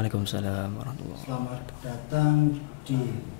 Waalaikumsalam warahmatullahi Selamat datang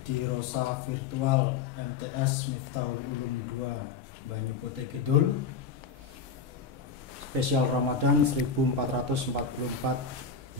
di Rosa Virtual MTS Miftahul Ulum 2 Banyu Putih Kidul. Spesial Ramadan 1444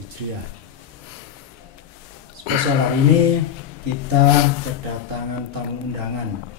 Hijriah. Spesial hari ini kita kedatangan tamu undangan,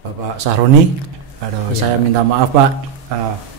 Bapak Sahroni. Aduh, saya minta maaf Pak.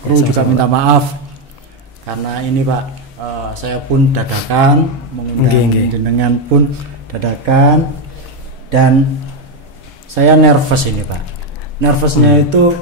Kru juga minta maaf karena ini Pak, saya pun dadakan mengundang jenengan pun dadakan dan saya nervous ini Pak. Nervousnya itu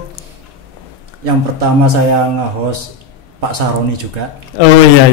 yang pertama saya nge-host Pak Sahroni juga. Oh iya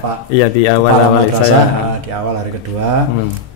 Pak. Iya di awal saya di awal hari kedua.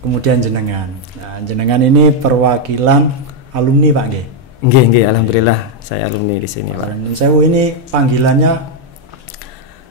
Kemudian jenengan. Nah, jenengan ini perwakilan alumni Pak nggih. Nggih, alhamdulillah saya alumni di sini Pak. Saya ini panggilannya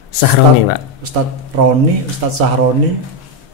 Sahroni Pak. Ustadz Roni, Ustadz Sahroni.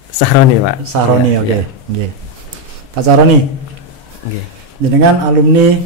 Sahroni Pak. Sahroni ya, oke. Nggih. Pak Sahroni. Nggih. Jenengan alumni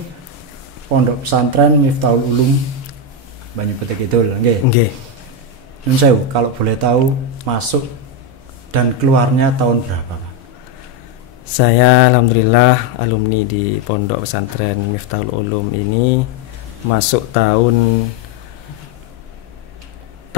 Pondok Pesantren Miftahul Ulum Banyu Putih Kidul, nggih. Nggih. Nun sewu, kalau boleh tahu masuk dan keluarnya tahun berapa, Pak? Saya alhamdulillah alumni di Pondok Pesantren Miftahul Ulum ini masuk tahun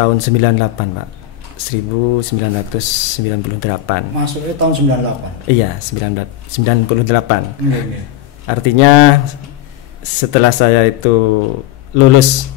98 Pak. 1998. Masuknya tahun 98. Iya, 98. Nggih. Artinya setelah saya itu lulus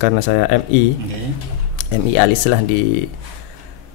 karena saya MI alis lah di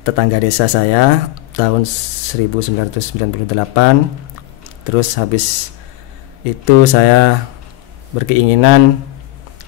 tetangga desa saya tahun 1998. Terus habis itu saya berkeinginan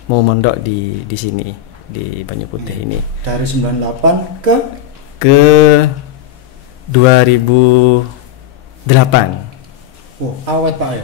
mau mondok di sini di Banyu Putih ini. Dari 98 ke 2008. Oh, awet Pak ya.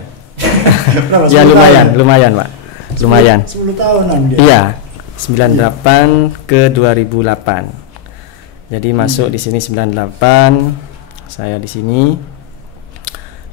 Ya lumayan Pak. Lumayan. 10 tahunan dia. Iya. 98 ke 2008. Jadi masuk di sini 98, saya di sini.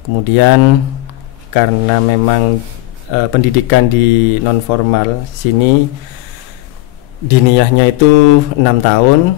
Kemudian karena memang pendidikan di non formal sini diniyahnya itu 6 tahun.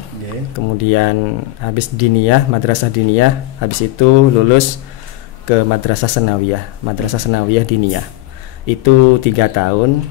Kemudian habis diniyah, madrasah diniyah, habis itu lulus ke madrasah senawiyah diniyah. Itu 3 tahun.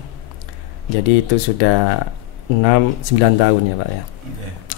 Jadi itu sudah 9 tahun ya Pak ya.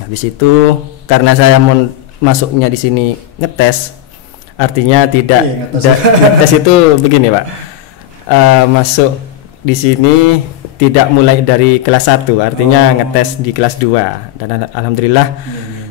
Habis itu karena saya mau masuknya di sini ngetes, artinya tidak ngetes itu begini Pak. Masuk di sini tidak mulai dari kelas 1, artinya ngetes di kelas 2 dan alhamdulillah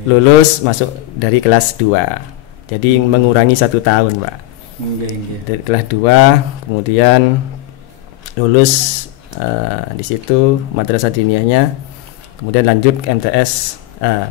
lulus masuk dari kelas 2. Jadi mengurangi 1 tahun Pak. Dari kelas 2 kemudian lulus di situ madrasah diniyahnya, kemudian lanjut ke MTS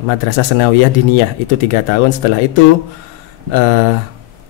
madrasah senawiyah diniyah itu 3 tahun. Setelah itu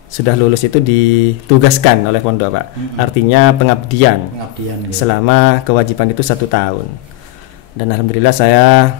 sudah lulus itu ditugaskan oleh pondok Pak. Artinya pengabdian selama kewajiban itu 1 tahun. Dan alhamdulillah saya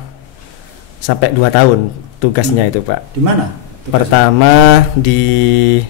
sampai 2 tahun tugasnya itu Pak. Di mana? Pertama di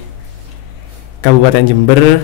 Kabupaten Jember,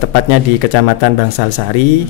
tepatnya di Kecamatan Bangsal Sari,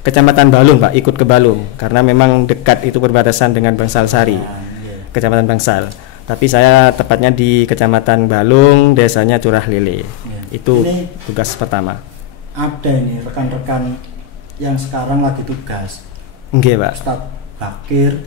Kecamatan Balung Pak, ikut ke Balung karena memang dekat itu perbatasan dengan Bangsal Sari, Kecamatan Bangsal. Tapi saya tepatnya di Kecamatan Balung, desanya Curah Lele. Itu ini tugas pertama. Ada ini rekan-rekan yang sekarang lagi tugas. Nggih Pak. Ustadz Bakir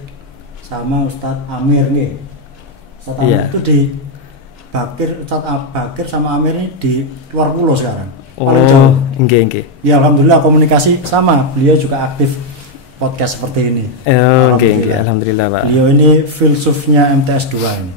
sama Ustadz Amir nggih. Ustadz Amir itu di Ustadz Bakir sama Amir ini di luar pulau sekarang. Paling jauh. Nggih. Ya alhamdulillah komunikasi sama. Beliau juga aktif podcast seperti ini. Alhamdulillah Pak. Beliau ini filsufnya MTS 2 ini.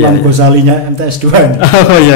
Imam Ghazalinya MTS 2 ini.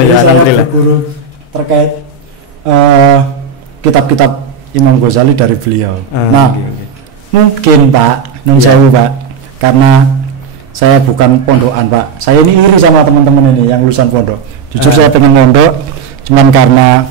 Alhamdulillah. Guru terkait kitab-kitab Imam Ghazali dari beliau. Mungkin Pak, nun sewu Pak, karena saya bukan pondokan Pak. Saya ini iri sama teman-teman ini yang lulusan pondok. Jujur saya pengen pondok, cuman karena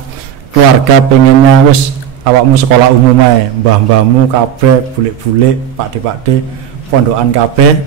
keluarga pengennya wis awakmu sekolah umum ae, mbah-mbahmu kabeh bulik-bulik, pakde-pakde pondokan kabeh,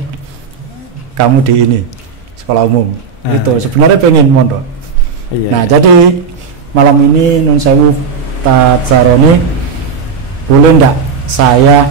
kamu di ini sekolah umum. Itu sebenarnya pengen pondok. Nah, jadi malam ini nun sewu Ustadz Sahroni, boleh ndak saya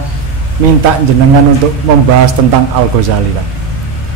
minta jenengan untuk membahas tentang Al-Ghazali Pak.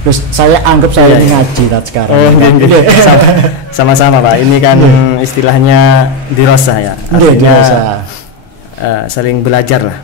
Terus saya anggap saya ini ngaji sekarang. Oh, sama-sama Pak. Ini kan istilahnya dirosah ya. Artinya saling belajar lah.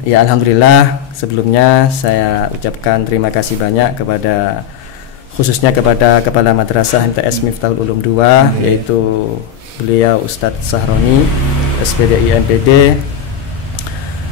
Ya alhamdulillah, sebelumnya saya ucapkan terima kasih banyak kepada khususnya kepada Kepala Madrasah MTS Miftahul Ulum 2 yaitu beliau Ustadz Sahroni SPDI MPD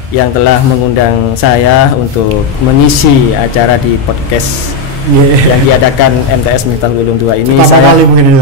yang telah mengundang saya untuk mengisi acara di podcast yang diadakan MTS Miftahul Ulum 2 ini. Saya kali mungkin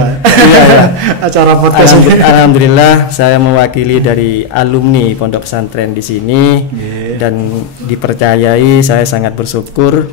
acara podcast. Alhamdulillah saya mewakili dari alumni pondok pesantren di sini dan dipercayai. Saya sangat bersyukur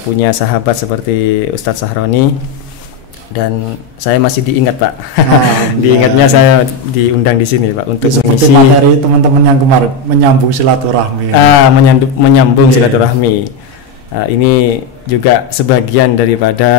punya sahabat seperti Ustadz Sahroni dan saya masih diingat Pak. Diingatnya saya diundang di sini Pak untuk mengisi materi teman-teman yang kemarin menyambung silaturahmi. Menyambung silaturahmi. Ini juga sebagian daripada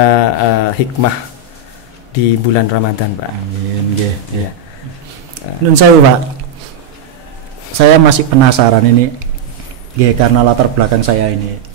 hikmah di bulan Ramadan Pak. Amin. Ya. Nun sewu Pak. Saya masih penasaran ini, karena latar belakang saya ini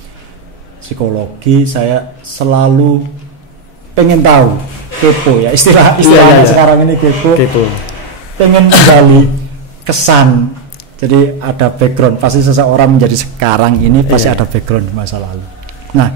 psikologi, saya selalu pengen tahu, kepo ya istilahnya sekarang ini kepo. Pengen menggali kesan. Jadi ada background, pasti seseorang menjadi sekarang ini pasti ada background di masa lalu. Nah,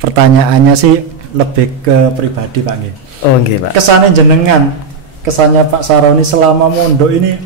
pertanyaannya sih lebih ke pribadi Pak nggih. Oh nggih Pak. Kesannya jenengan, kesannya Pak Sahroni selama mondok ini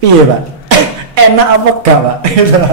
piye Pak? Enak apa enggak Pak?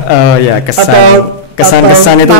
Oh ya, kesan-kesan itu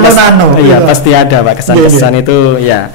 pasti ada Pak. Kesan-kesan itu ya.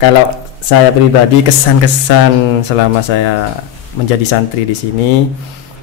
Kalau saya pribadi kesan-kesan selama saya menjadi santri di sini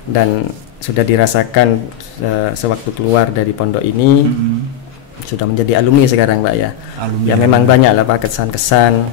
dan sudah dirasakan sewaktu keluar dari pondok ini, sudah menjadi alumni sekarang Pak ya. Ya memang banyak lah Pak kesan-kesan,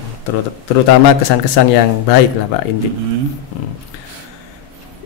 terutama kesan-kesan yang baik lah Pak inti.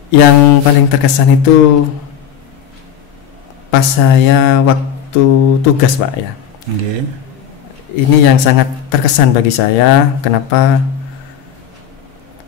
Yang paling terkesan itu pas saya waktu tugas Pak ya. Ini yang sangat terkesan bagi saya. Kenapa?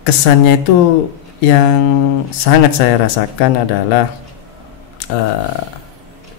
Kesannya itu yang sangat saya rasakan adalah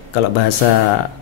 kalau bahasa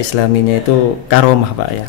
Islaminya itu karomah Pak ya.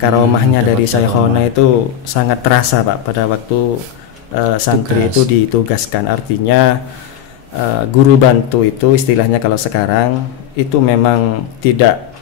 Karomahnya dari Syekhona itu sangat terasa Pak pada waktu santri itu ditugaskan. Artinya guru bantu itu istilahnya kalau sekarang itu memang tidak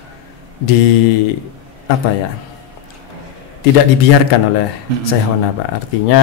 tidak dibiarkan oleh Syekhona Pak. Artinya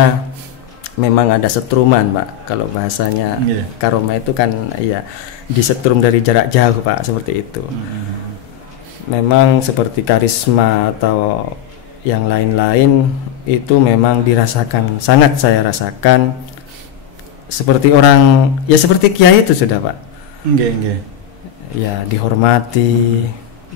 memang ada setruman Pak. Kalau bahasanya karomah itu kan ya disetrum dari jarak jauh Pak, seperti itu. Memang seperti karisma atau yang lain-lain itu memang dirasakan, sangat saya rasakan seperti orang ya seperti kiai itu sudah Pak. Ya dihormati,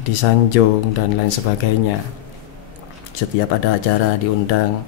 disanjung dan lain sebagainya. Setiap ada acara diundang,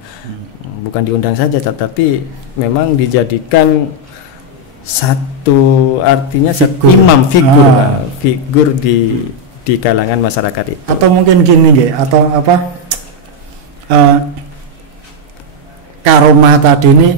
bukan diundang saja tapi memang dijadikan satu, artinya imam figur di kalangan masyarakat itu. Atau mungkin gini atau apa karomah tadi ini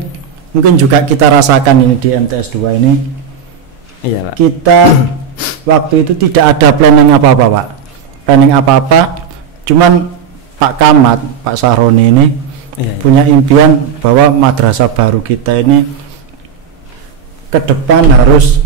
mungkin juga kita rasakan ini di MTS 2 ini. Iya Pak. Kita waktu itu tidak ada planning apa-apa Pak. Cuman Pak Kamat, Pak Sahroni ini punya impian bahwa madrasah baru kita ini ke depan harus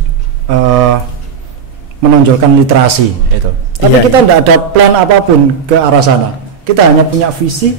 menonjolkan literasi itu. Tapi kita tidak ada plan apapun ke arah sana. Kita hanya punya visi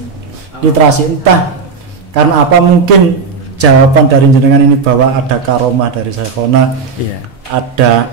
literasi, entah karena apa, mungkin jawaban dari jenengan ini bahwa ada karomah dari Syekhona, ada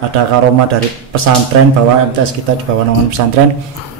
karomah dari pesantren, bahwa MTS kita di bawah naungan pesantren.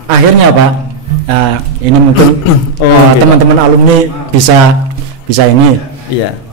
Akhirnya Pak, ini mungkin teman-teman alumni bisa ini.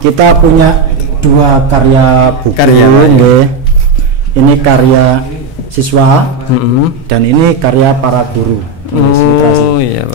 Kita punya 2 karya buku. Ini karya siswa dan ini karya para guru.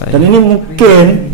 Dan ini mungkin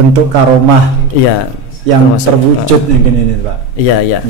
bentuk karomah yang terwujud mungkin ini Pak. Iya.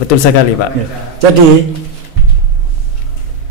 Betul sekali Pak. Jadi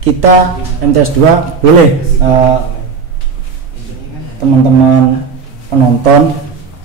kita MTS 2 boleh teman-teman penonton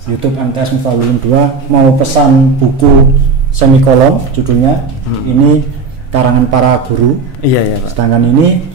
YouTube MTS Miftahul Ulum 2 mau pesan buku semikolon judulnya. Ini karangan para guru. Iya, Pak. Sedangkan ini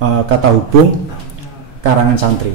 kata hubung karangan santri,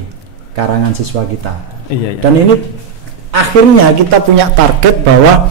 karangan siswa kita. Iya. Dan ini akhirnya kita punya target bahwa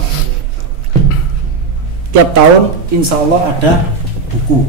tiap tahun insya Allah ada buku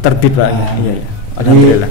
terbit Pak. Iya. Alhamdulillah.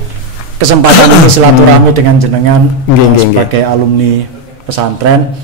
Kesempatan ini silaturahmi dengan jenengan sebagai alumni pesantren.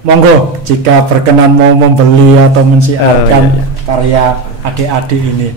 Monggo jika berkenan mau membeli atau mensiarkan karya adik-adik ini.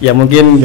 Ya mungkin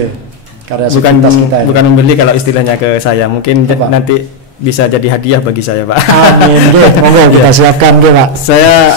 karya bukan membeli kalau istilahnya ke saya, mungkin nanti bisa jadi hadiah bagi saya, Pak. Amin. Monggo kita siapkan Pak. Saya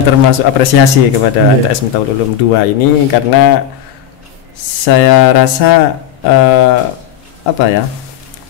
termasuk apresiasi kepada MTS Miftahul Ulum 2 ini karena saya rasa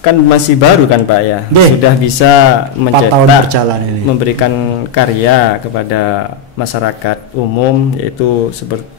kan masih baru kan Pak ya, sudah bisa mencetak, memberikan karya kepada masyarakat umum, yaitu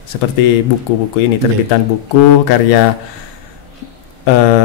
seperti buku-buku ini, terbitan buku karya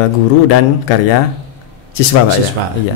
guru dan karya siswa Pak ya.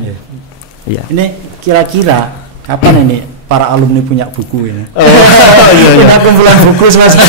Iya. Ini kira-kira kapan ini para alumni punya buku ini? Kita kumpulan buku semasa.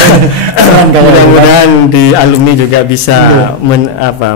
Mudah-mudahan di alumni juga bisa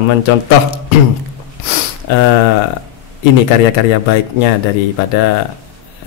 mencontoh ini karya-karya baiknya daripada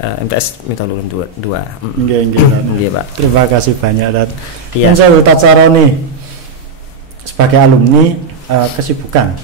MTS Miftahul Ulum 2. Nggih, Pak. Terima kasih banyak dan saya Ustaz Saroni sebagai alumni kesibukan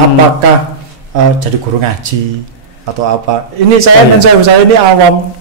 apakah jadi guru ngaji atau apa? Ini saya ini awam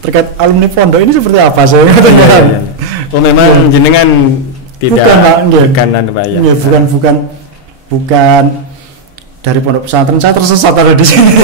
terkait alumni pondok ini seperti apa saya? Oh memang jenengan tidak bukan dari pondok pesantren, saya tersesat ada di sini.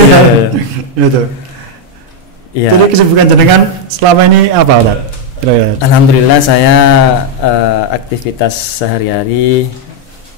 Gitu. Iya. Jadi kesibukan jenengan selama ini apa, Ustaz? Alhamdulillah saya aktivitas sehari-hari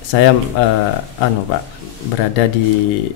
saya Pak berada di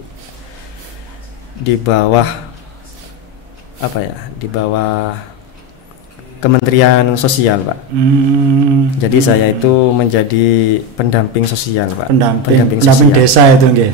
bawah di bawah Kementerian Sosial, Pak. Jadi saya itu menjadi pendamping sosial, Pak. Pendamping desa itu nggih.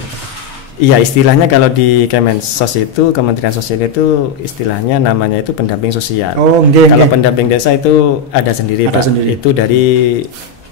Iya, istilahnya kalau di Kemensos itu, Kementerian Sosial itu istilahnya namanya itu pendamping sosial. Kalau pendamping desa itu ada sendiri, Pak. Itu dari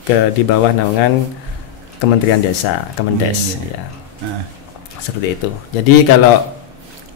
di bawah naungan Kementerian Desa, Kemendes ya. Seperti itu. Jadi kalau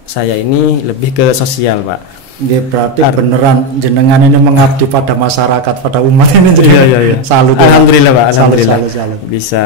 saya ini lebih ke sosial, Pak. Berarti beneran jenengan ini mengabdi pada masyarakat, pada umat ini. Iya. Salut. Alhamdulillah, Pak. Alhamdulillah. Salut. Bisa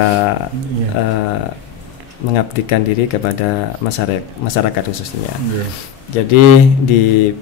mengabdikan diri kepada masyarakat khususnya. Jadi di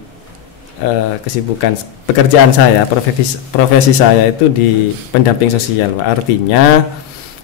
kesibukan pekerjaan saya, profesi saya itu di pendamping sosial, Pak. Artinya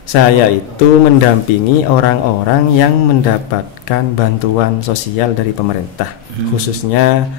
saya itu mendampingi orang-orang yang mendapatkan bantuan sosial dari pemerintah, khususnya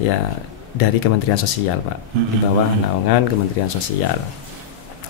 ya dari Kementerian Sosial, Pak, di bawah naungan Kementerian Sosial.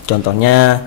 Contohnya,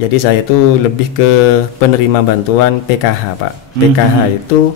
jadi saya itu lebih ke penerima bantuan PKH, Pak. PKH itu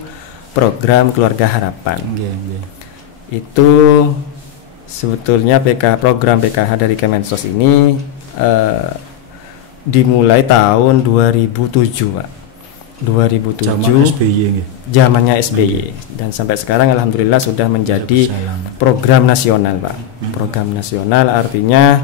program Keluarga Harapan. Itu sebetulnya program PKH dari Kemensos ini dimulai tahun 2007, Pak. 2007 zamannya SBY dan sampai sekarang alhamdulillah sudah menjadi program nasional, Pak. Program nasional artinya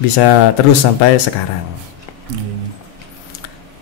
bisa terus sampai sekarang.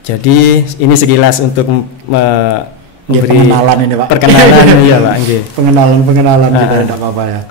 Jadi ini sekilas untuk memberi pengenalan ini, Pak. Perkenalan iya, Pak. Pengenalan gitu, tidak apa-apa ya.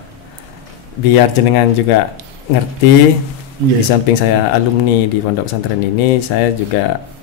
Biar jenengan juga ngerti. Di samping saya alumni di pondok pesantren ini, saya juga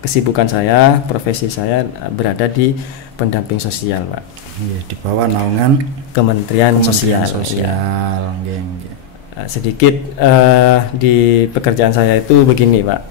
kesibukan saya, profesi saya berada di pendamping sosial, Pak. Di bawah naungan Kementerian Sosial. Sedikit di pekerjaan saya itu begini, Pak.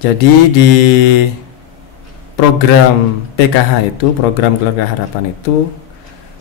Jadi di program PKH itu, program Keluarga Harapan itu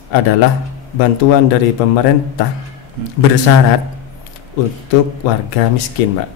adalah bantuan dari pemerintah bersyarat untuk warga miskin, Pak.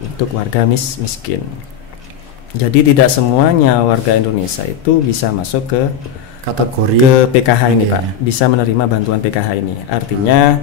Untuk warga miskin. Jadi tidak semuanya warga Indonesia itu bisa masuk ke kategori ke PKH ini, Pak. Bisa menerima bantuan PKH ini. Artinya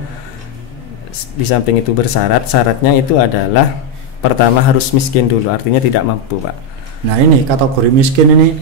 di samping itu syaratnya itu adalah pertama harus miskin dulu, artinya tidak mampu, Pak. Nah, ini kategori miskin ini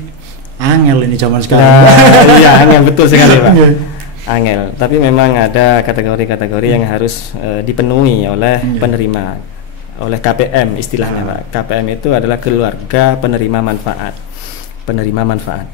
Angel ini zaman sekarang. Iya, angel betul sekali Pak. Angel, tapi memang ada kategori-kategori yang harus dipenuhi oleh penerima, oleh KPM istilahnya Pak. KPM itu adalah keluarga penerima manfaat. Penerima manfaat.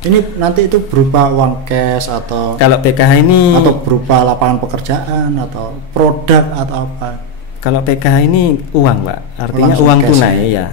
Ini nanti itu berupa uang cash atau kalau PKH ini atau berupa lapangan pekerjaan atau produk atau apa? Kalau PKH ini uang Pak, artinya langsung uang cash, tunai ya.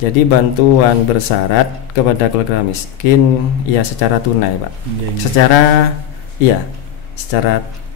Jadi bantuan bersyarat kepada keluarga miskin ya secara tunai Pak. Secara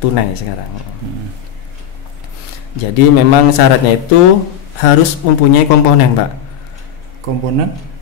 tunai sekarang. Jadi memang syaratnya itu harus mempunyai komponen Pak.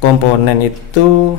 Komponen itu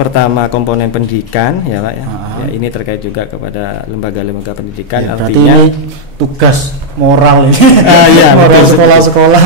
pertama komponen pendidikan ya Pak ya. Ya ini terkait juga kepada lembaga-lembaga pendidikan, ya, artinya ini tugas moral ini. Ya, moral sekolah-sekolah.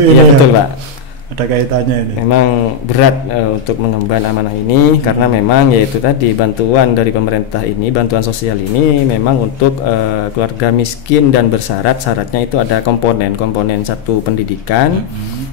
Iya betul Pak. Ada kaitannya ini. Memang berat untuk mengemban amanah ini karena memang yaitu tadi bantuan dari pemerintah ini, bantuan sosial ini memang untuk keluarga miskin dan bersyarat. Syaratnya itu ada komponen satu pendidikan,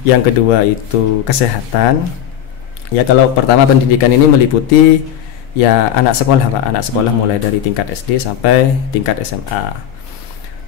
yang kedua itu kesehatan. Ya kalau pertama pendidikan ini meliputi ya anak sekolah Pak, anak sekolah mulai dari tingkat SD sampai tingkat SMA.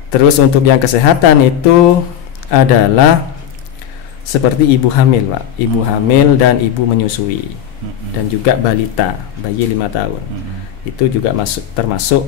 Terus untuk yang kesehatan itu adalah seperti ibu hamil Pak, ibu hamil dan ibu menyusui, dan juga balita, bayi 5 tahun. Itu juga termasuk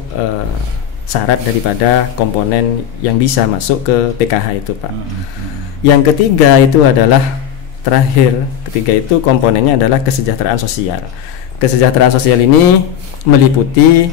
syarat daripada komponen yang bisa masuk ke PKH itu Pak. Yang ketiga itu adalah ketiga itu komponennya adalah kesejahteraan sosial. Kesejahteraan sosial ini meliputi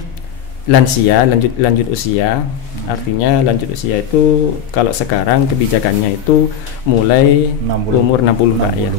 lansia, lanjut usia. Artinya lanjut usia itu kalau sekarang kebijakannya itu mulai 60, umur 60 Pak ya.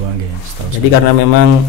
Jadi karena memang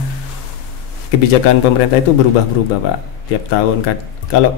kebijakan pemerintah itu berubah-berubah Pak tiap tahun. Kalau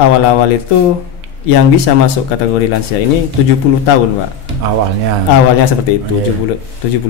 awal-awal itu yang bisa masuk kategori lansia ini 70 tahun Pak. Awalnya seperti itu, 70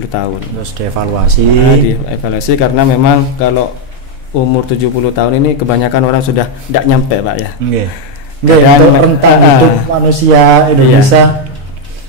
tahun. Terus dievaluasi. Dievaluasi karena memang kalau umur 70 tahun ini kebanyakan orang sudah tidak nyampe Pak ya. Untuk rentang hidup manusia Indonesia.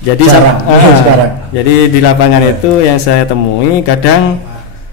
Jadi sekarang. Jadi di lapangan itu yang saya temui kadang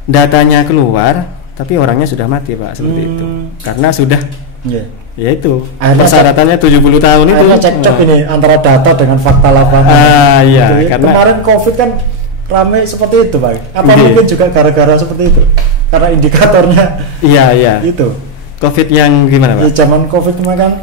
datanya keluar tapi orangnya sudah mati Pak, seperti itu. Karena sudah ya itu persyaratannya 70 tahun itu. Cekcok ini antara data dengan fakta lapangan. Karena kemarin Covid kan ramai seperti itu Pak. Apa mungkin juga gara-gara seperti itu? Karena indikatornya itu. Covid yang gimana Pak? Zaman Covid kemarin kan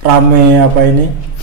rame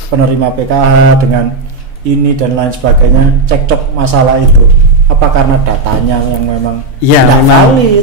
penerima PKH dengan ini dan lain sebagainya, cekcok masalah itu. Apa karena datanya yang memang tidak valid?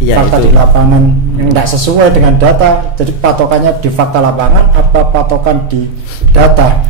Fakta itu di lapangan yang tidak sesuai dengan data. Jadi patokannya di fakta lapangan apa patokan di data?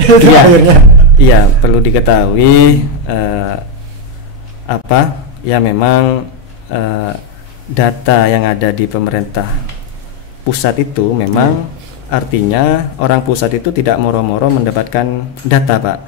Akhirnya. Iya, perlu diketahui memang data yang ada di pemerintah pusat itu memang artinya orang pusat itu tidak moro-moro mendapatkan data Pak.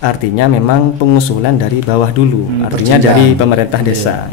Artinya memang pengusulan dari bawah dulu, artinya dari pemerintah desa.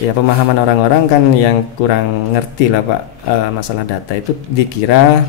Ya pemahaman orang-orang kan yang kurang ngerti lah Pak, masalah data itu dikira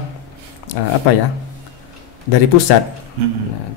dari pusat.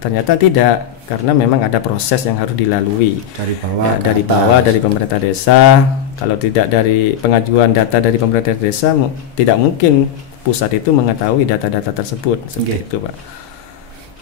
Ternyata tidak, karena memang ada proses yang harus dilalui dari bawah, dari pemerintah desa. Kalau tidak dari pengajuan data dari pemerintah desa, tidak mungkin pusat itu mengetahui data-data tersebut, seperti itu Pak.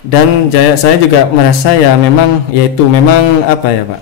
Dan saya juga merasa memang Pak,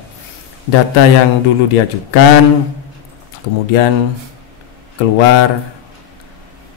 data yang dulu diajukan kemudian keluar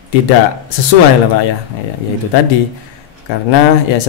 tidak sesuai lah Pak ya itu tadi. Karena yang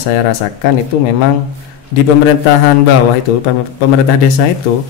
saya rasakan itu memang di pemerintahan bawah itu, pemerintah desa itu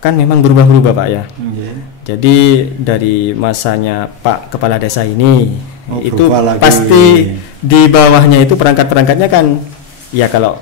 kan memang berubah-berubah Pak ya. Jadi dari masanya Pak Kepala Desa ini itu pasti di bawahnya itu perangkat-perangkatnya kan ya, kalau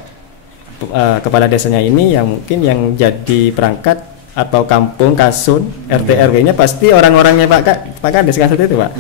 kepala desanya ini yang mungkin yang jadi perangkat atau kampung kasun RT RW-nya pasti orang-orangnya Pak Kades kasus itu Pak.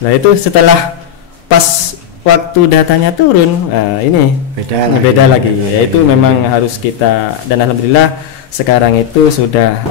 Nah itu setelah pas waktu datanya turun, ini beda lagi. Yaitu memang harus kita, dan alhamdulillah sekarang itu sudah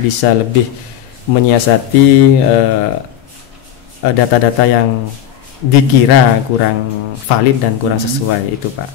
bisa lebih menyiasati data-data yang dikira kurang valid dan kurang sesuai itu Pak.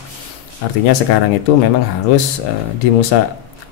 Artinya sekarang itu memang harus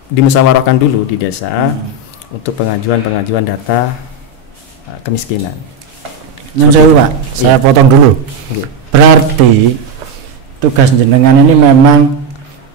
dimusyawarahkan dulu di desa untuk pengajuan data kemiskinan. Pak, saya potong dulu. Berarti tugas jenengan ini memang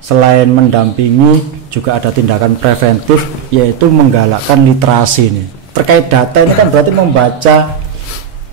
selain mendampingi juga ada tindakan preventif, yaitu menggalakkan literasi nih. Terkait data ini kan berarti membaca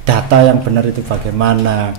data yang benar itu bagaimana,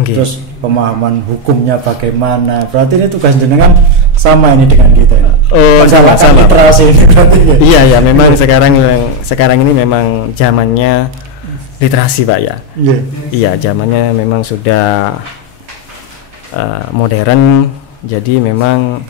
terus pemahaman hukumnya bagaimana. Berarti ini tugas jenengan sama ini dengan kita ini. Oh, sama literasi ini berarti. Iya, memang sekarang ini memang zamannya literasi, Pak ya. Iya, zamannya memang sudah modern. Jadi memang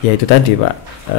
ya itu tadi, Pak.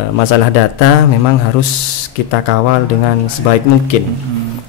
Masalah data memang harus kita kawal dengan sebaik mungkin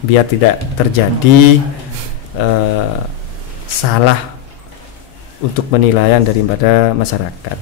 biar tidak terjadi salah untuk penilaian daripada masyarakat.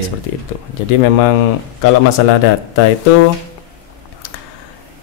Seperti itu. Jadi memang kalau masalah data itu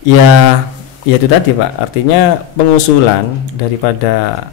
ya itu tadi, Pak, artinya pengusulan daripada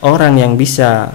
orang yang bisa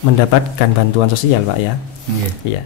mendapatkan bantuan sosial, Pak ya. Iya.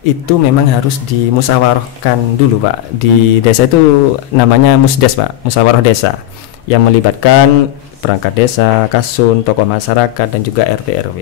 Itu memang harus dimusyawarahkan dulu, Pak. Di desa itu namanya musdes, Pak, musyawarah desa, yang melibatkan perangkat desa, kasun, tokoh masyarakat dan juga RT RW.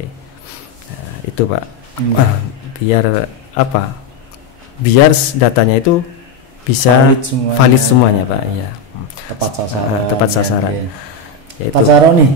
Nah, itu, Pak. Biar apa? Biar datanya itu bisa valid semuanya, Pak. Iya. Tepat sasaran. Pak Saroni,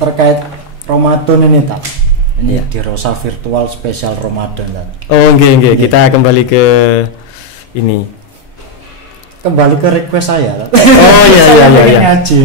terkait Ramadan ini tak? Ini di Rosa virtual spesial Ramadan tak? Oh, nggih. Kita kembali ke ini. Kembali ke request saya. Oh iya. Ngaji.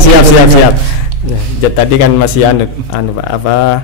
Siap. Ya, tadi kan masih Pak,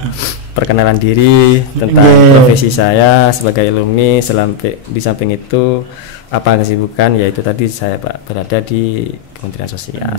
perkenalan diri tentang profesi saya sebagai alumni. Di samping itu apa kesibukan, yaitu tadi saya, Pak, berada di Kementerian Sosial.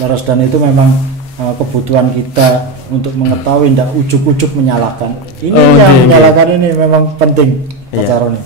Terus dan itu memang kebutuhan kita untuk mengetahui, tidak ujuk-ujuk menyalahkan. Ini menyalahkan ini memang penting, Pak Saroni.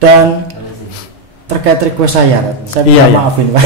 Dan terkait request saya maafin, Pak.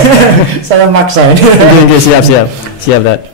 Saya maksa ini. Siap, Dad.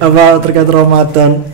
Apa terkait Ramadan,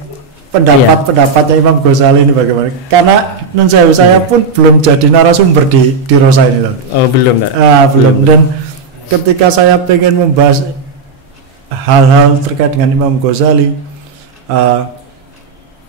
pendapatnya Imam Ghazali ini bagaimana? Karena saya pun belum jadi narasumber di Rosa ini, Dad. Oh, belum, Dad. Belum. Dan ketika saya pengen membahas hal-hal terkait dengan Imam Ghazali,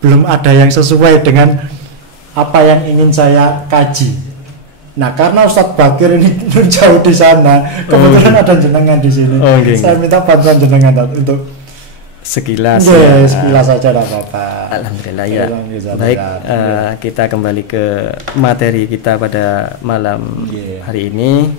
belum ada yang sesuai dengan apa yang ingin saya kaji. Nah, karena Ustadz Bakir ini jauh di sana, kebetulan ada jenengan di sini. Saya minta bantuan jenengan untuk sekilas. Sekilas saja, tidak apa-apa. Alhamdulillah ya. Baik, kita kembali ke materi kita pada malam hari ini,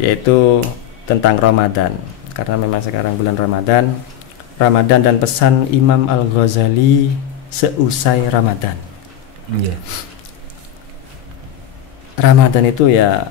yaitu tentang Ramadan. Karena memang sekarang bulan Ramadan dan pesan Imam Al-Ghazali seusai Ramadan. Ramadan itu ya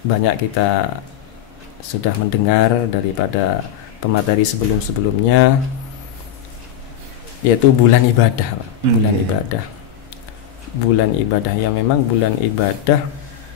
banyak kita sudah mendengar daripada pemateri sebelumnya, yaitu bulan ibadah, Pak. Bulan ibadah yang memang bulan ibadah,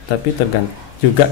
tapi tergantung juga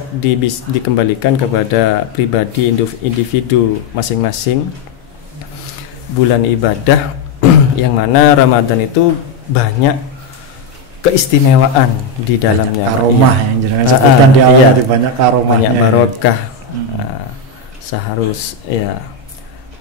dikembalikan kepada pribadi individu masing-masing. Bulan ibadah yang mana Ramadan itu banyak keistimewaan di dalamnya. Karomah yang jenengan sebutkan di awal tadi, banyak karomahnya. Banyak barokah.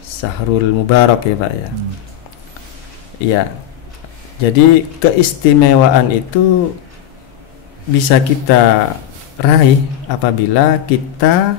Sahrul Mubarak ya, Pak ya. Iya. Jadi keistimewaan itu bisa kita raih apabila kita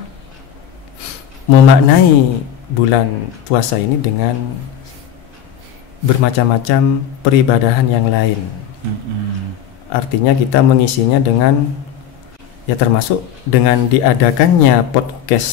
memaknai bulan puasa ini dengan bermacam-macam peribadahan yang lain. Artinya kita mengisinya dengan ya termasuk dengan diadakannya podcast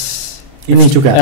ini juga.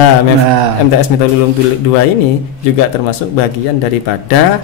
MTS Miftahul Ulum 2 ini juga termasuk bagian daripada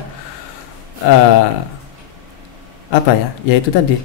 yaitu tadi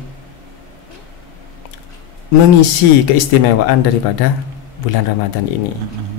mengisi keistimewaan daripada bulan Ramadan ini.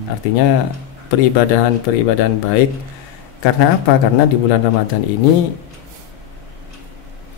Artinya peribadahan baik. Karena apa? Karena di bulan Ramadan ini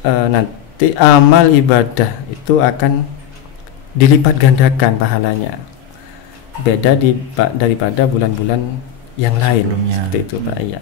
nanti amal ibadah itu akan dilipat gandakan pahalanya. Beda daripada bulan-bulan yang lain. Seperti itu, Pak. Ya.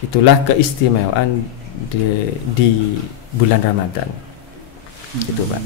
Itulah keistimewaan di bulan Ramadan. Gitu, Pak.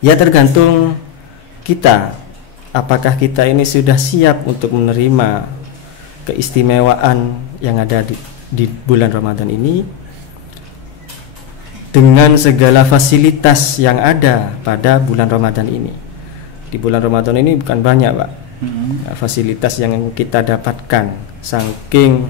Ya tergantung kita, apakah kita ini sudah siap untuk menerima keistimewaan yang ada di bulan Ramadan ini dengan segala fasilitas yang ada pada bulan Ramadan ini. Di bulan Ramadan ini bukan banyak, Pak, fasilitas yang kita dapatkan, saking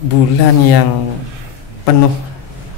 bulan yang penuh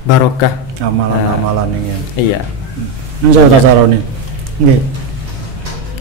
barokah amalan-amalan ini. Iya. Ini saya tahu nih. Nggih.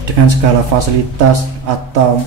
Dengan segala fasilitas atau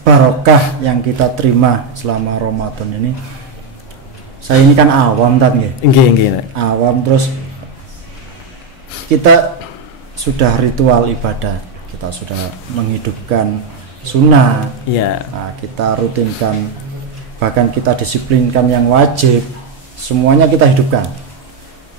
barokah yang kita terima selama Ramadan ini, saya ini kan awam tadi nggih. Awam, terus kita sudah ritual ibadah, kita sudah menghidupkan sunnah. Iya. Nah, kita rutinkan, bahkan kita disiplinkan yang wajib, semuanya kita hidupkan.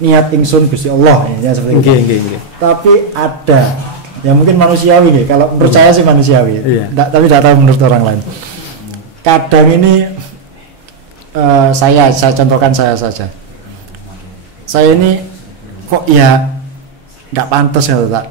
Niat ingsun Gusti Allah ya seperti itu. Nggih. Tapi ada yang mungkin manusiawi nih, kalau menurut saya sih manusiawi. Iya. Tapi tidak tahu menurut orang lain. Kadang ini saya contohkan saya saja. Saya ini kok ya tidak pantas ya, tak?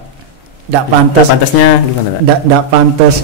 Tidak pantas. Pantasnya gimana, Pak? Tidak pantas.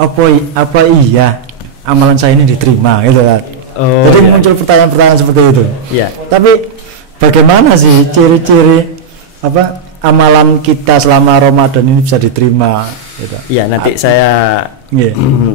Apa iya amalan saya ini diterima gitu kan? Oh, jadi iya. muncul pertanyaan-pertanyaan seperti itu. Iya. Tapi bagaimana sih ciri-ciri amalan kita selama Ramadan ini bisa diterima gitu? Iya, nanti saya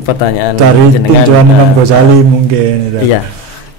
pertanyaan dari tinjauan Imam Ghazali mungkin gitu. Iya.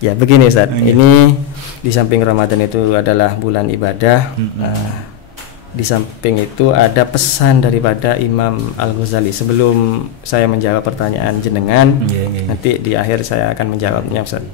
Ya, begini Ustaz. Ini di samping Ramadan itu adalah bulan ibadah. Di samping itu ada pesan daripada Imam Al-Ghazali. Sebelum saya menjawab pertanyaan jenengan, nanti di akhir saya akan menjawabnya, Ustaz.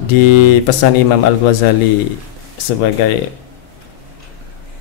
Di pesan Imam Al-Ghazali sebagai,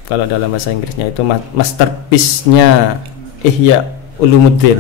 kalau dalam bahasa Inggrisnya itu masterpiece-nya Ihya Ulumuddin.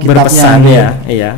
Berpesan ya, iya.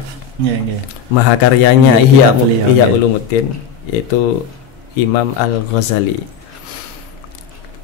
Mahakaryanya Ihya Ulumuddin, yaitu Imam Al-Ghazali.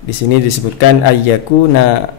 Di sini disebutkan ayyakuna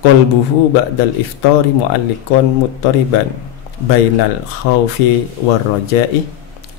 qalbuhu ba'dal iftari mu'alliqan muttariban bainal khaufi war raja'i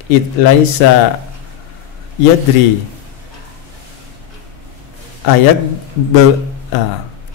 id laisa yadri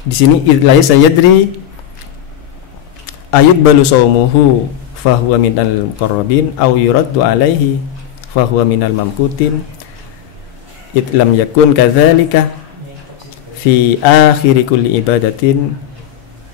di sini id laisa yadri balu saumuhu fahuwa minal muqarrabin aw yuraddu alaihi fahuwa minal mamkutin itlam yakun kadzalika fi akhiri kulli ibadatin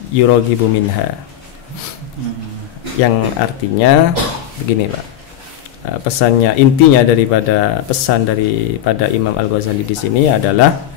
yuragibu minha. Yang artinya begini, Pak. Pesannya, intinya daripada pesan daripada Imam Al-Ghazali di sini adalah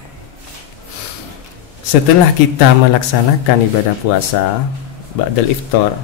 setelah kita melaksanakan ibadah puasa ba'dal iftar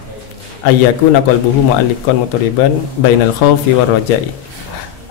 ayyakuna qalbuhu mu'alliqan mutariban bainal khaufi war raja'i.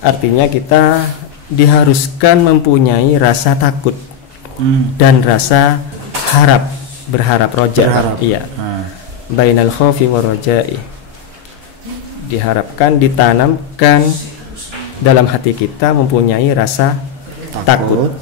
Artinya kita diharuskan mempunyai rasa takut dan rasa berharap roja. Iya. Bainal khaufi war raja'i. Diharapkan, ditanamkan dalam hati kita mempunyai rasa takut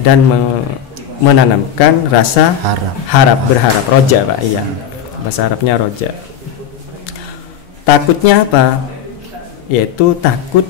dan menanamkan rasa berharap roja, Pak. Iya. Bahasa Arabnya roja. Takutnya apa? Yaitu takut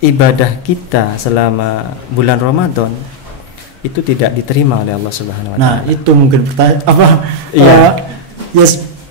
ibadah kita selama bulan Ramadan itu tidak diterima oleh Allah Subhanahu wa taala. Nah, itu mungkin pertanyaan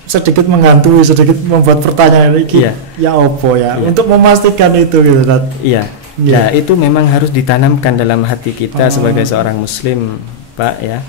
sedikit menghantui, sedikit membuat pertanyaan ini. Ya opo ya. Untuk memastikan itu gitu, Tat. Iya. Nah, itu memang harus ditanamkan dalam hati kita sebagai seorang muslim, Pak, ya.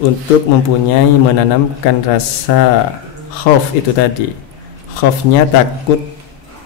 Untuk menanamkan rasa khauf itu tadi. Khaufnya takut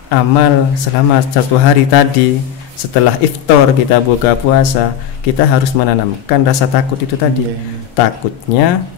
amal selama satu hari tadi, setelah iftar kita buka puasa, kita harus menanamkan rasa takut itu tadi. Takutnya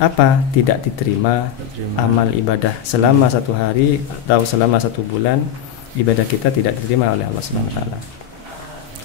apa? Tidak diterima amal ibadah selama satu hari atau selama satu bulan, ibadah kita tidak diterima oleh Allah Subhanahu wa taala.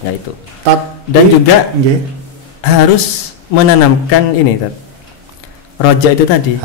Nah, itu. Dan juga harus menanamkan ini, roja itu tadi.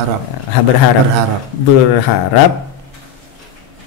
Berharap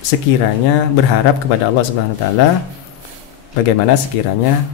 sekiranya berharap kepada Allah Subhanahu wa taala bagaimana sekiranya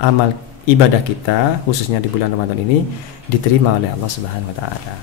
amal ibadah kita khususnya di bulan Ramadan ini diterima oleh Allah Subhanahu wa taala.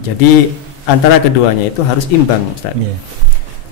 Jadi antara keduanya itu harus imbang, Ustaz.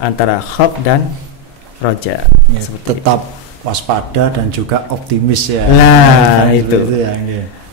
antara khauf dan roja. Ya, tetap waspada dan juga optimis ya. Nah, itu ya.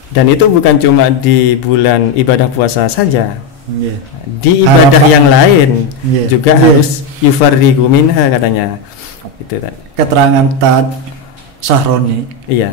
Dan itu bukan cuma di bulan ibadah puasa saja. Yeah. Di ibadah yang lain juga harus yufarrigu minha katanya. Itu kan. Keterangan Tad Sahroni,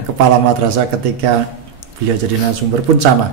kepala madrasah ketika beliau jadi narasumber pun sama.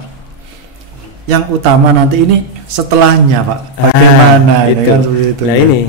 Yang utama nanti ini setelahnya, Pak. Bagaimana itu? Kan itu. Nah, ini.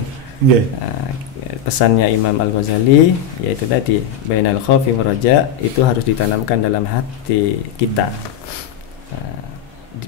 Pesannya Imam Al-Ghazali yaitu tadi bainal khaufi wa raja itu harus ditanamkan dalam hati kita.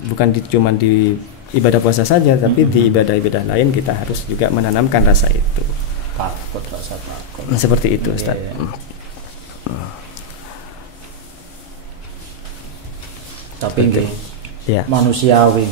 Bukan cuma di ibadah puasa saja, tapi di ibadah-ibadah lain kita harus juga menanamkan rasa itu. Takut, rasa takut. Seperti itu, Ustaz. Tapi manusiawi.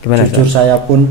Gimana, jujur Ustaz? Saya pun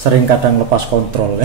sering kadang lepas kontrol.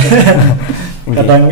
Kadang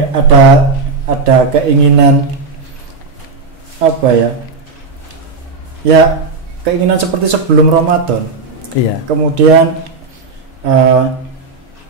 ada keinginan apa ya? Ya keinginan seperti sebelum Ramadan. Kemudian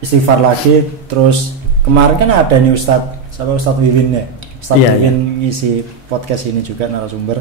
istighfar lagi, terus kemarin kan ada nih Ustadz Wiwin ya. Ustadz Wiwin ngisi podcast ini juga narasumber.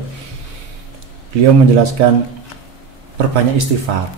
Beliau menjelaskan perbanyak istighfar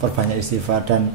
dan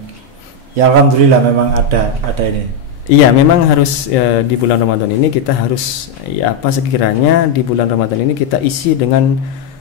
ya alhamdulillah memang ada ini. Iya, memang harus di bulan Ramadan ini kita harus apa sekiranya di bulan Ramadan ini kita isi dengan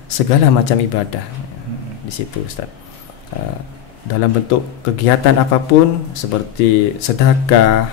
segala macam ibadah di situ, Ustaz. Dalam bentuk kegiatan apapun seperti sedekah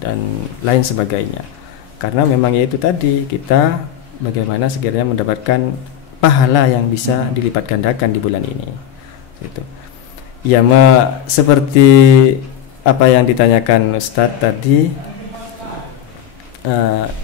dan lain sebagainya. Karena memang itu tadi kita bagaimana sekiranya mendapatkan pahala yang bisa dilipat gandakan di bulan ini. Gitu. Ya, seperti apa yang ditanyakan Ustadz tadi,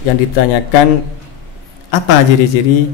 yang ditanyakan apa ciri-ciri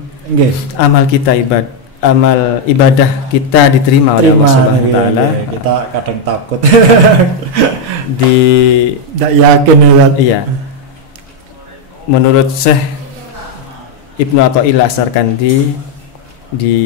amal kita amal ibadah kita diterima oleh Allah Subhanahu wa taala. Kita kadang takut. Tidak yakin ya. Iya. Menurut Syekh Ibnu Athaillah As-Sarkandi di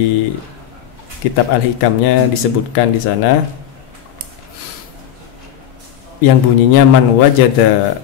kitab Al-Hikamnya disebutkan di sana yang bunyinya man wajada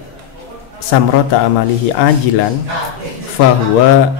samrata amalihi ajilan fahuwa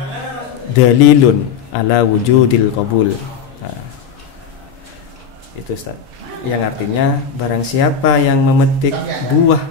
dalilun ala wujudil qabul. Itu Ustaz. Yang artinya barang siapa yang memetik buah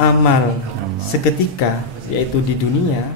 amal seketika yaitu di dunia,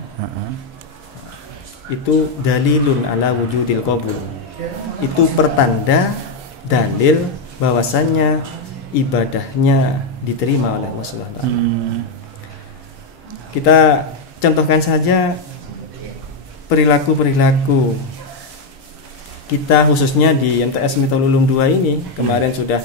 itu dalilun ala wujudil qabul. Itu pertanda dalil bahwasannya ibadahnya diterima oleh Allah Subhanahu wa taala. Kita contohkan saja perilaku kita khususnya di MTS Miftahul Ulum 2 ini. Kemarin sudah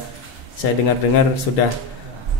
saya dengar sudah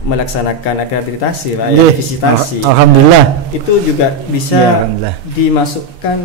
melaksanakan akreditasi, Pak, ya, visitasi. Alhamdulillah. Itu juga bisa dimasukkan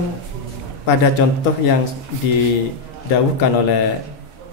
pada contoh yang didawuhkan oleh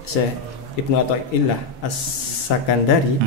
Syekh Ibnu Athaillah As-Sakandari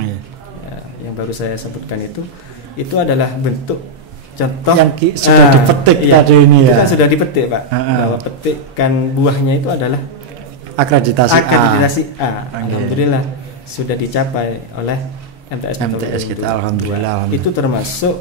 yang baru saya sebutkan itu adalah bentuk contoh yang sudah dipetik tadi ini ya. Itu kan sudah dipetik, Pak. Bahwa petikan buahnya itu adalah akreditasi A. Alhamdulillah sudah dicapai oleh MTS kita. Alhamdulillah. Itu termasuk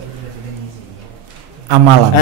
amalan.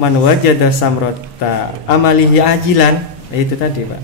Man wajada samrata amalihi ajilan, itu tadi, Pak.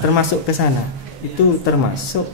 Termasuk ke sana. Itu termasuk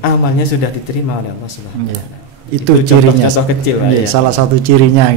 amalnya sudah diterima oleh Allah Subhanahu wa taala. Itu cirinya. Contoh kecil, ya. Salah satu cirinya.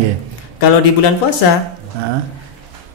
Kalau di bulan puasa,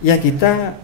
ya kita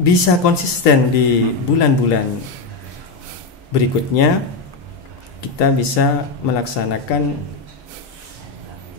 bisa konsisten di bulan-bulan berikutnya. Kita bisa melaksanakan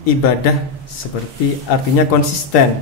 ibadah seperti artinya konsisten.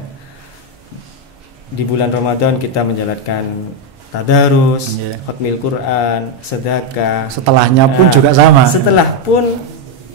Di bulan Ramadan kita menjalankan tadarus, khatmil Quran, sedekah. Setelahnya pun juga sama. Setelah pun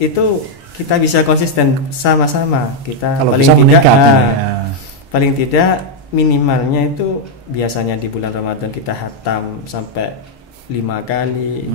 itu kita bisa konsisten sama-sama. Kita kalau paling bisa tidak meningkat, paling tidak minimalnya itu biasanya di bulan Ramadan kita hatam sampai 5 kali.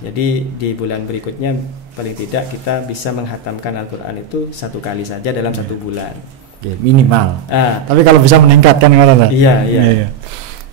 Jadi di bulan berikutnya paling tidak kita bisa menghatamkan Al-Quran itu 1 kali saja dalam 1 bulan. Minimal. Tapi kalau bisa meningkat kan Iya.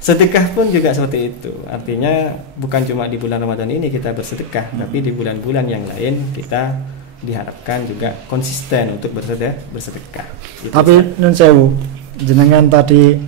Sedekah pun juga seperti itu. Artinya bukan cuma di bulan Ramadan ini kita bersedekah, tapi di bulan-bulan yang lain kita diharapkan juga konsisten untuk bersedekah. Gitu, tapi nun sewu, jenengan tadi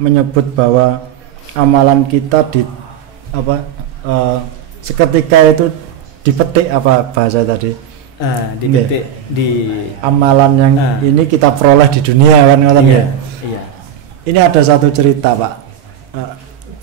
menyebut bahwa amalan kita seketika itu dipetik, apa bahasa tadi? Dipetik di amalan yang ini kita peroleh di dunia kan, ngoten ya. Iya. Ini ada satu cerita, Pak.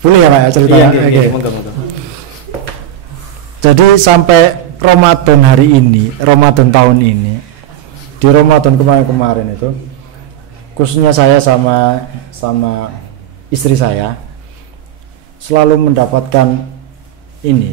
Boleh ya, Pak, ya, cerita? Iya, monggo. Jadi sampai Ramadan hari ini, Ramadan tahun ini, di Ramadan kemarin itu, khususnya saya sama istri saya selalu mendapatkan ini,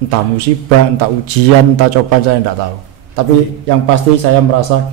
entah musibah, entah ujian, entah cobaan, saya tidak tahu. Tapi yang pasti saya merasa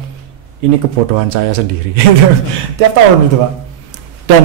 ini kebodohan saya sendiri. Tiap tahun itu, Pak. Dan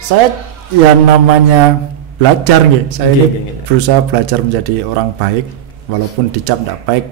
saya yang namanya belajar gitu. Saya ini berusaha belajar menjadi orang baik, walaupun dicap tidak baik,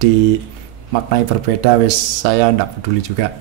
dimaknai berbeda, saya tidak peduli juga.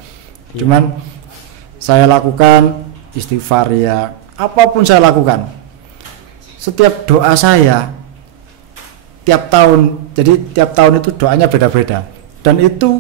Cuman saya lakukan istighfar, ya apapun saya lakukan. Setiap doa saya tiap tahun, jadi tiap tahun itu doanya beda-beda, dan itu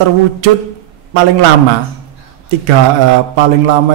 terwujud paling lama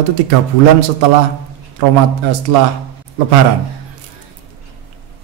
itu 3 bulan setelah Lebaran.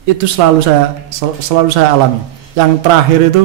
Itu selalu saya alami. Yang terakhir itu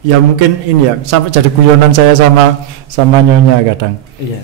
ya mungkin ini ya, sampai jadi guyonan saya sama nyonya kadang. Iya.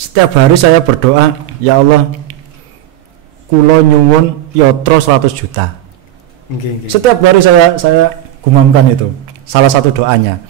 Setiap hari saya berdoa, ya Allah, kulo nyuwun yotro 100 juta. Okay. Setiap hari saya gumamkan itu, salah satu doanya.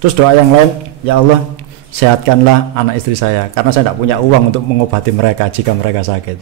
Terus doa yang lain, ya Allah, sehatkanlah anak istri saya, karena saya tidak punya uang untuk mengobati mereka jika mereka sakit.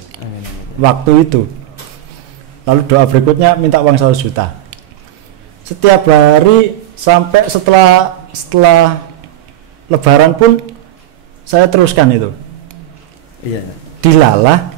Waktu itu. Lalu doa berikutnya, minta uang 100 juta. Setiap hari sampai setelah Lebaran pun saya teruskan itu. Iya. Dilalah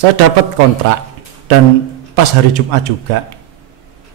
saya dapat kontrak, dan pas hari Jumat juga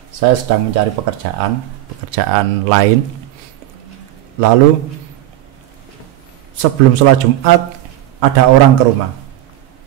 saya sedang mencari pekerjaan lain. Lalu sebelum sholat Jumat ada orang ke rumah.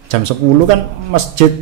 Jam 10 kan masjid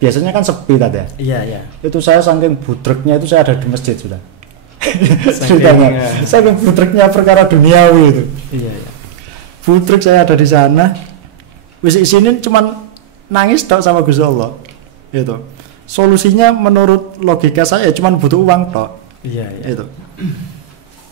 biasanya kan sepi tadi ya. Iya. Itu saya saking budreknya itu saya ada di masjid sudah. Saking budreknya perkara duniawi itu. Iya. Budrek saya ada di sana. Wis isinin cuman nangis tok sama Gusti Allah. Itu. Solusinya menurut logika saya cuman butuh uang tok. Iya. Itu.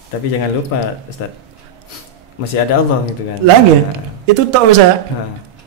Tapi jangan lupa, Ustaz, masih ada Allah gitu kan. Lagi, itu tok saya.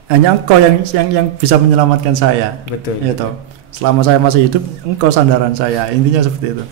Hanya Engkau yang bisa menyelamatkan saya. Betul. Itu. Selama saya masih hidup, Engkau sandaran saya. Intinya seperti itu.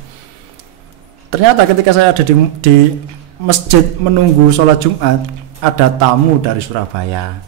Ternyata ketika saya ada di masjid menunggu sholat Jumat, ada tamu dari Surabaya.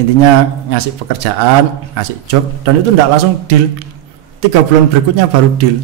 Intinya ngasih pekerjaan, ngasih job, dan itu tidak langsung deal. 3 bulan berikutnya baru deal.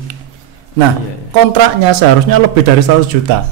Nah, kontraknya seharusnya lebih dari 100 juta.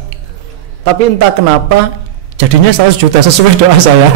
Tapi entah kenapa jadinya 100 juta sesuai doa saya.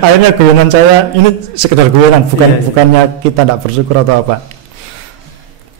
Akhirnya guyonan saya ini sekedar guyonan, bukannya kita tidak bersyukur atau apa.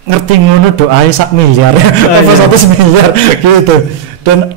Ngerti ngono doa 1 miliar apa 100 miliar gitu. Dan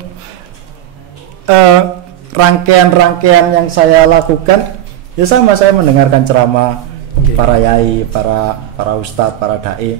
rangkaian yang saya lakukan ya sama, saya mendengarkan ceramah para yai, para ustadz, para dai.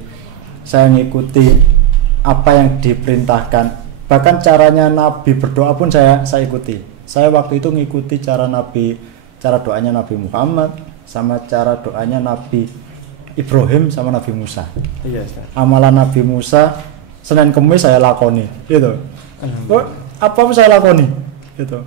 Saya ngikuti apa yang diperintahkan, bahkan caranya Nabi berdoa pun saya ikuti. Saya waktu itu ngikuti cara doanya Nabi Muhammad sama cara doanya Nabi Ibrahim sama Nabi Musa. Iya, Ustaz. Amalan Nabi Musa Senin Kemis saya lakoni gitu. Apa saya lakoni gitu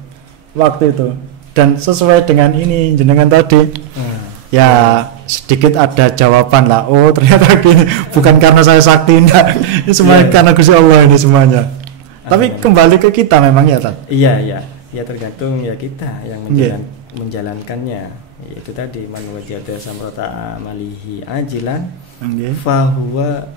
waktu itu, dan sesuai dengan ini jenengan tadi. Ya sedikit ada jawaban lah. Oh ternyata gini, bukan karena saya sakti, enggak. Ini semuanya karena Gusti Allah ini semuanya. Tapi kembali ke kita memang ya, Tan. Iya. Ya tergantung ya kita yang menjalankannya. Itu tadi man wajada samrata amalihi ajilan fahuwa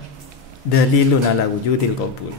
dalilun ala wujudil qabul.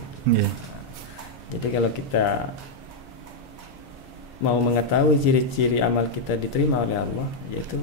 Jadi kalau kita mau mengetahui ciri-ciri amal kita diterima oleh Allah, yaitu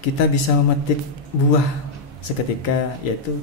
kita bisa memetik buah seketika, yaitu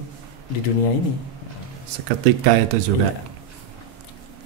di dunia ini. Seketika itu juga.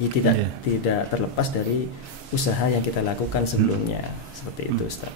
tidak terlepas dari usaha yang kita lakukan sebelumnya. Seperti itu, Ustaz.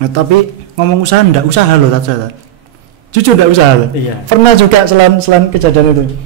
Nah, tapi ngomong usaha enggak usaha loh Ustaz. Jujur enggak usaha loh. Iya. Pernah juga selain kejadian itu.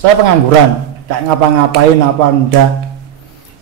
Saya pengangguran, kayak ngapa-ngapain apa enggak.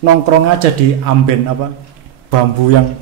Nongkrong aja di amben apa? Bambu yang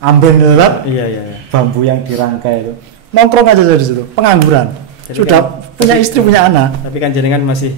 amben lewat. Iya. Bambu yang dirangkai itu. Nongkrong aja di situ, pengangguran. Jadi sudah kan, punya istri, punya anak. Tapi kan jenengan masih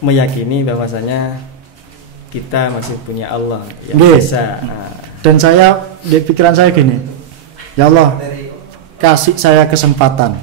meyakini bahwasanya kita masih punya Allah yang bisa. Dan saya di pikiran saya gini, ya Allah, kasih saya kesempatan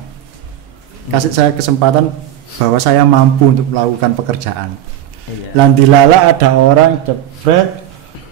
bahwa saya mampu untuk melakukan pekerjaan. Iya. Landilala ada orang jebret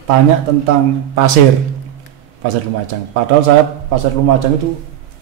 tanya tentang pasir Lumajang. Padahal saya pasir Lumajang itu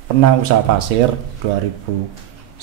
pernah usaha pasir 2010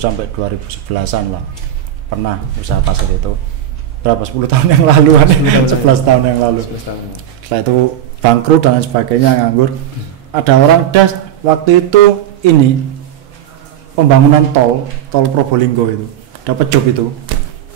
sampai 2011-an lah. Pernah usaha pasir itu. Berapa 10 tahun yang lalu kan? 11 tahun yang lalu. Setelah itu bangkrut dan lain sebagainya, nganggur. Ada orang waktu itu ini pembangunan tol Probolinggo itu. Dapat job itu.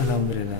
Alhamdulillah.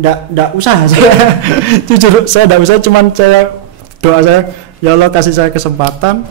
Nggak usaha saya. Jujur saya nggak usaha, cuman saya doa saya, ya Allah kasih saya kesempatan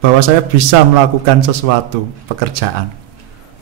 bahwa saya bisa melakukan sesuatu pekerjaan.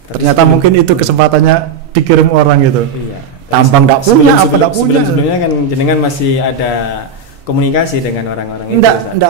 Ternyata mungkin itu kesempatannya dikirim orang gitu. Iya. Tambang nggak punya, apa nggak punya. Sebelumnya kan jenengan masih ada komunikasi dengan orang-orang itu. Nggak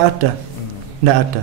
ada.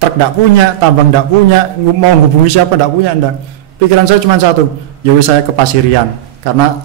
Truk nggak punya, tambang nggak punya, mau hubungi siapa nggak punya, nggak. Pikiran saya cuma satu, ya saya ke Pasirian, karena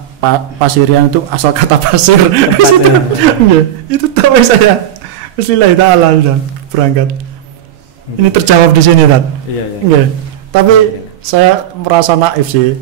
Pasirian itu asal kata pasir. Itu tahu saya. Bismillah ta'ala berangkat. Ini terjawab di sini kan? Iya. Tapi saya merasa naif sih.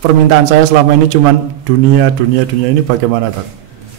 Permintaan saya selama ini cuman dunia ini bagaimana tak?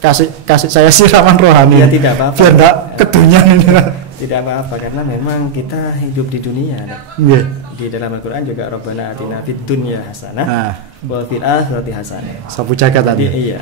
Kasih saya siraman rohani. Ya tidak apa-apa. Biar enggak kedunyan ini. Tidak apa-apa karena memang kita hidup di dunia. Iya. Di dalam Al-Qur'an juga Rabbana atina fid dunya hasanah wa fil akhirati hasanah. Sapu jagat tadi. Iya.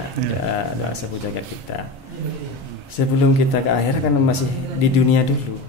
Doa sapu jagat kita. Sebelum kita ke akhirat kan masih di dunia dulu.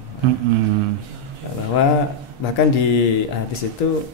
Bahwa bahkan di hadis itu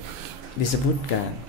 disebutkan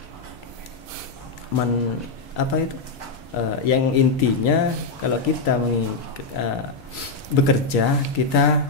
yang intinya kalau kita bekerja, kita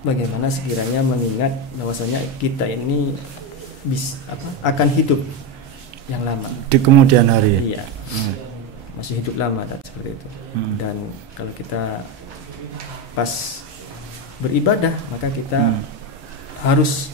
bagaimana sekiranya mengingat bahwasanya kita ini akan hidup yang lama di kemudian hari. Iya. Masih hidup lama dan seperti itu. Dan kalau kita pas beribadah maka kita harus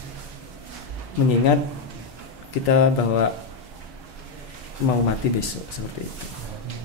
mengingat kita bahwa mau mati besok seperti itu.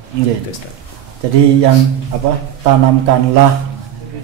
Gitu, Ustaz. Jadi yang tanamkanlah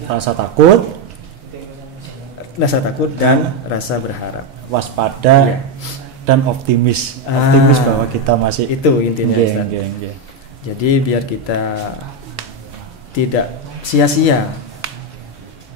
rasa takut dan rasa berharap, waspada dan optimis bahwa kita masih itu intinya. Jadi biar kita tidak sia-sia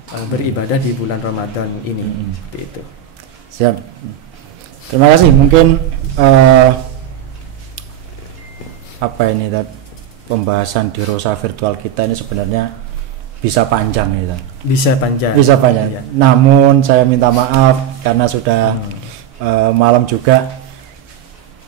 beribadah di bulan Ramadan ini. Seperti itu. Siap. Terima kasih. Mungkin pembahasan di Rosa virtual kita ini sebenarnya bisa panjang ya. Bisa panjang. Iya. Namun saya minta maaf karena sudah malam juga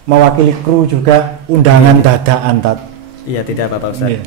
mewakili kru juga undangan dadakan Iya, tidak apa-apa Ustaz.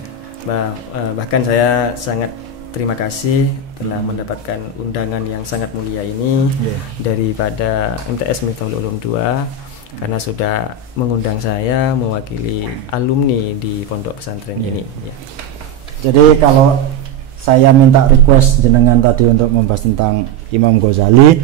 Bahkan saya sangat terima kasih telah mendapatkan undangan yang sangat mulia ini daripada MTS Miftahul Ulum 2 karena sudah mengundang saya mewakili alumni di pondok pesantren ini. Jadi kalau saya minta request jenengan tadi untuk membahas tentang Imam Ghazali,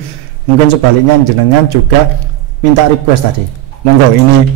mungkin sebaliknya jenengan juga minta request tadi. Monggo ini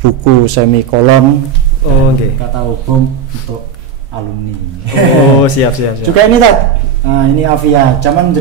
buku semikolon kata hukum untuk alumni. Siap. Juga ini ini Afia. Zaman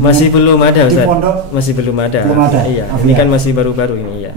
masih belum ada Ustaz. Masih belum ada. Iya. Ini kan masih baru-baru ini ya.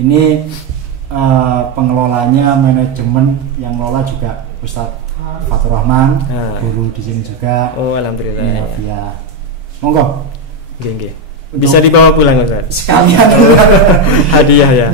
Ini pengelolanya, manajemen yang ngelola juga Ustadz Fatur Rahman, guru di sini juga. Alhamdulillah. Ya. Monggo. Nggih. Bisa dibawa pulang Ustaz. Sekalian hadiah ya.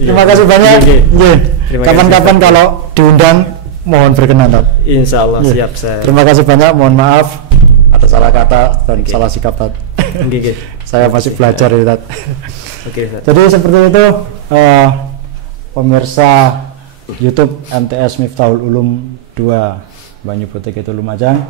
Terima kasih banyak. Kapan-kapan kalau diundang mohon berkenan. Insyaallah siap saya. Terima kasih banyak. Mohon maaf atas salah kata dan salah sikap. Saya masih belajar ya. Oke. Jadi seperti itu pemirsa YouTube MTS Miftahul Ulum 2 Banyu Putih Kidul Lumajang.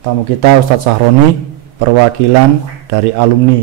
Tamu kita Ustadz Sahroni, perwakilan dari alumni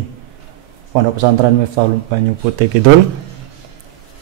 Pondok Pesantren Miftahul Banyu Putih Kidul.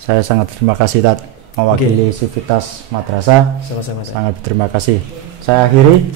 Saya sangat terima kasih Tat, mewakili Sivitas Madrasah. Sama-sama. Sangat berterima kasih. Saya akhiri,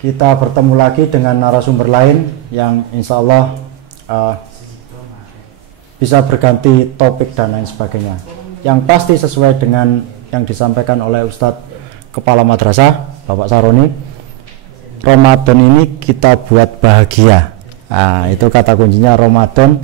kita bertemu lagi dengan narasumber lain yang insya Allah bisa berganti topik dan lain sebagainya. Yang pasti sesuai dengan yang disampaikan oleh Ustadz Kepala Madrasah Bapak Sahroni. Ramadan ini kita buat bahagia. Nah, itu kata kuncinya, Ramadan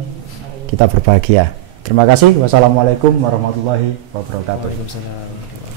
kita berbahagia. Terima kasih. Wassalamualaikum warahmatullahi wabarakatuh. Waalaikumsalam.